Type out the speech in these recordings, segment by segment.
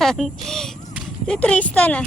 yan? Si Tristan ah.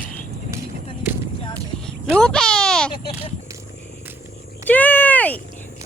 Lupe! Chay!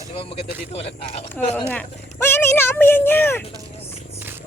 Di ba maganda dito walang tao? Oo nga. Uy, ano inaamoyan niya?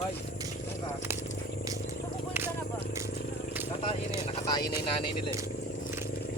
Ay, Nakatain na yun. Nakatain na yung nanay nila eh.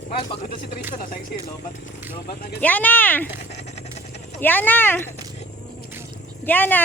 Man, pagod na si Tristan na. Sexy, lobat agad. Yana! Yana! Yana!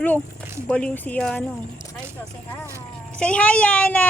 Ulo, baliw si Yana. Ay, so say hi. Say hi, Yana!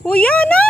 Uy, Yana!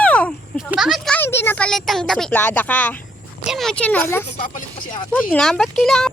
Bakit ka hindi napalit ang damit? Suplada ka. Yan mo, chinelas. Magpapalit pa si ate. Huwag na, ba't kailangan?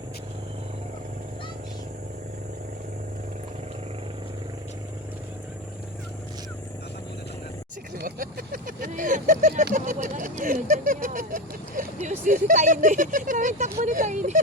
Takbo ni Tiny.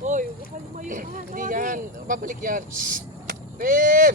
Oy, baka lumayo ka. Hindi yan. Babalik yan. Shhh! Pim!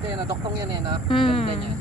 Yan, doktong yan eh na. Ganda niya.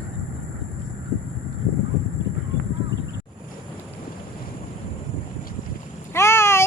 Hi!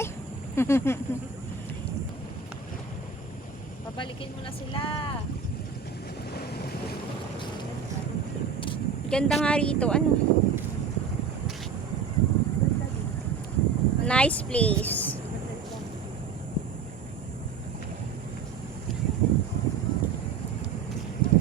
Pabalikin mo na sila. Ganda nga rito, ano? Nice place.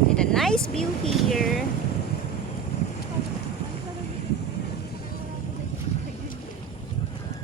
And a nice view here.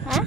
Ha?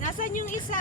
Nasaan yung isa?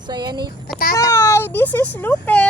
So, yan eh. Patatak. Hi! This is Lupe!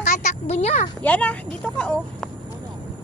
Kakatakbo niya. Yana, dito ka oh.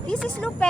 This is Lupe.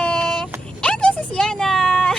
And this is Yana.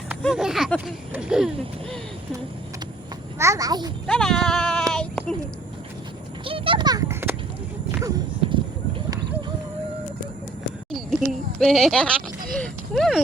Bye-bye. Bye-bye! Come back.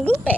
Lupe.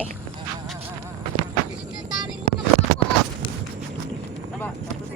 Taba, tapos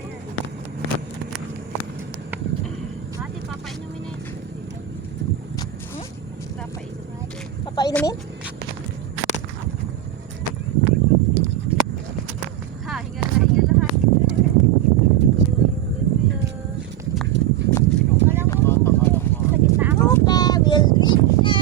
Ate, papainumin na yun. Papainumin. Papainumin? Ha, hinga lahat. Sa gitna ako. Lupe will drink na.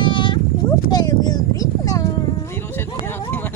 Lupe will drink na. hindi nung siya tinatimala.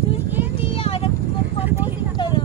Hindi yan. Nagpaposing ka no?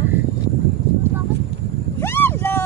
Hello!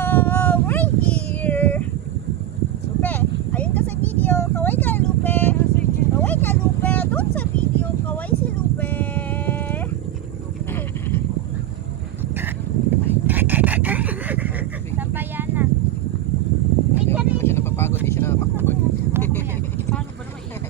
We're here! Lupe, ayun ka sa video. Kaway ka, Lupe. Kaway ka, Lupe. Doon sa video, kaway si Lupe. Sampayana. Hindi siya napapagod, hindi siya nakatakbo. Paano ba naman iyan?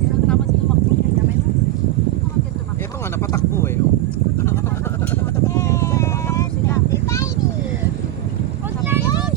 Isang tama sa tumakbo niya. Kamay mo. Tumakbo. Ito nga, napatakbo eh. Oh.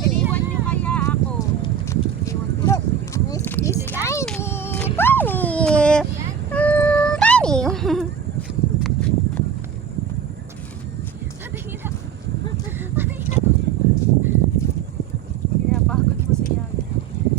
Iniwan niyo kaya ako. Iniwan ko Look, this is Tiny. Tiny. Tiny. Pinapagod mo si Yana.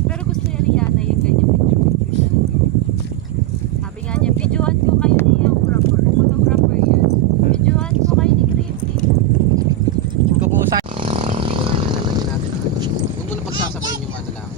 Pero gusto niya ni Yana yung ganyan picture siya. Sabi nga niya, videohan ko kayo ni photographer yan. Videohan ko kayo ni Creepy. Kung kukusan. Huwag mo na pagsasabayin yung ano lang.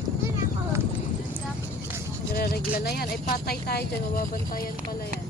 Nagre-regla na yan. Ay patay tayo dyan. Mababantayan pala yan.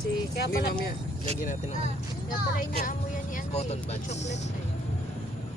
Kaya Hindi pala, mamaya, lagyan natin ng ano, kaya pala inaamoy yan ni ano Cotton eh, buds. chocolate ay.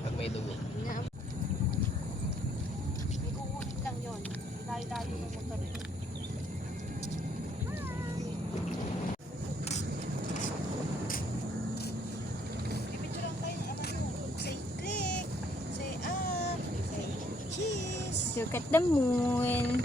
pag may dugo. May kukunin lang yun. Dahil-dahil ng motor eh. Pipicturean tayo ng ama mo. Say click. Say up. Say cheese. Look at the moon.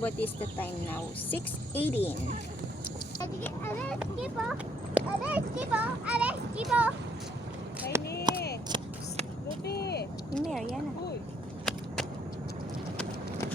What is the time now? 6:18. Kaini! Lupi! Hindi, ayan na. Uy!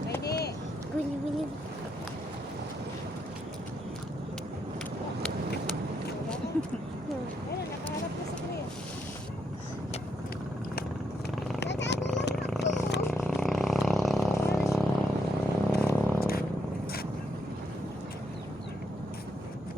Kaini! Ayan, nakaharap na sa screen.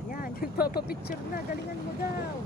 Yan, nagpapapicture na. Galingan mo daw.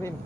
Rin.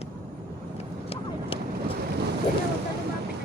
Kaya huwag ka lumapit.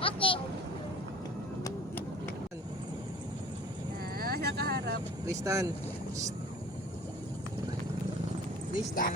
Okay. Nakaharap. Tristan. Tristan.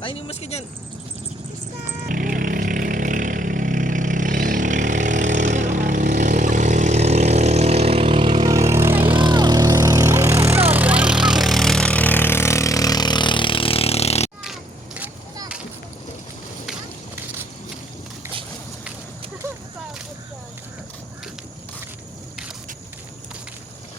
Tayo ni mas ka dyan.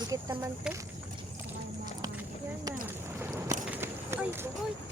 Dikit naman to. Yan na. Ay,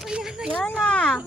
yan na. Yan na.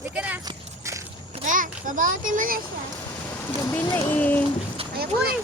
Halika na. Babawati mo na siya. Gabi na eh. Ayaw ko na.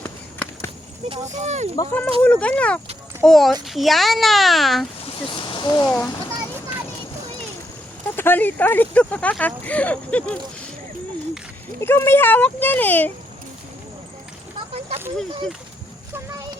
Dito saan? Baka mahulog anak. Oh, yan na. Diyos ko. Patali-tali ito eh. Tatali-tali to. Ikaw may hawak niyan eh. Papunta po ito sa may